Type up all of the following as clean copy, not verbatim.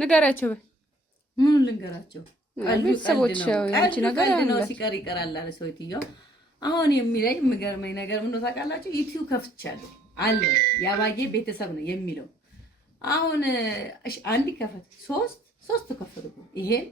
ንገራቸው። ምን ልንገራቸው? ቤተሰቦች ያንቺ ነገር ነው ሲቀር ይቀራል አለ ሰውዬው። አሁን የሚለኝ የምገርመኝ ነገር ምን ነው ታውቃላችሁ? ዩቲዩብ ከፍቻለሁ አለ ያባዬ ቤተሰብ ነው የሚለው። አሁን አንድ ከፈት ሶስት ከፈቱ። ይሄም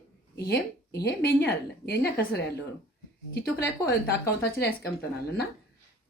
የኛ አይደለም፣ የኛ ከስር ያለው ነው። ቲክቶክ ላይ እኮ አካውንታችን ላይ ያስቀምጠናልና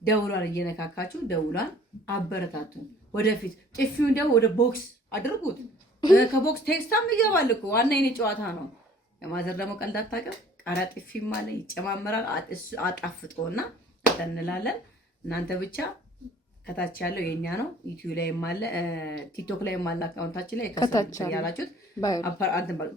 ደውሏን እየነካካችሁ ደውሏን አበረታቱን። ወደፊት ጥፊውን ደግሞ ወደ ቦክስ አድርጉት። ከቦክስ ቴክስታም ይገባል እኮ ዋና የኔ ጨዋታ ነው። የማዘር ደግሞ ቀልድ አታውቅም። ቃሪያ ጥፊም አለ ይጨማመራል። አጣፍጦና እንላለን። እናንተ ብቻ ከታች ያለው የኛ ነው። ዩቲዩብ ላይ ማለ ቲክቶክ ላይ ማለ አካውንታችን ላይ ከታች ያላችሁት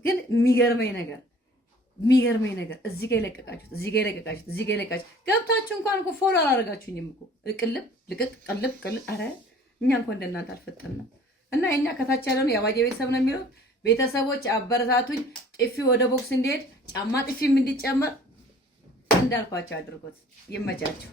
ግን የሚገርመኝ ነገር እዚህ ጋር ይለቀቃችሁት ገብታችሁ እንኳን እኮ ፎሎ አላደረጋችሁኝም እኮ ቅልብ አረ እኛ እንኳን እንደናንተ አልፈጠንም። እና የኛ ከታች ያለው ነው ያባዬ ቤተሰብ ነው የሚለው። ቤተሰቦች አበረታቱኝ። ጥፊ ወደ ቦክስ እንዲሄድ ጫማ ጥፊም እንዲጨመር እንዳልኳቸው አድርጎት። ይመቻችሁ።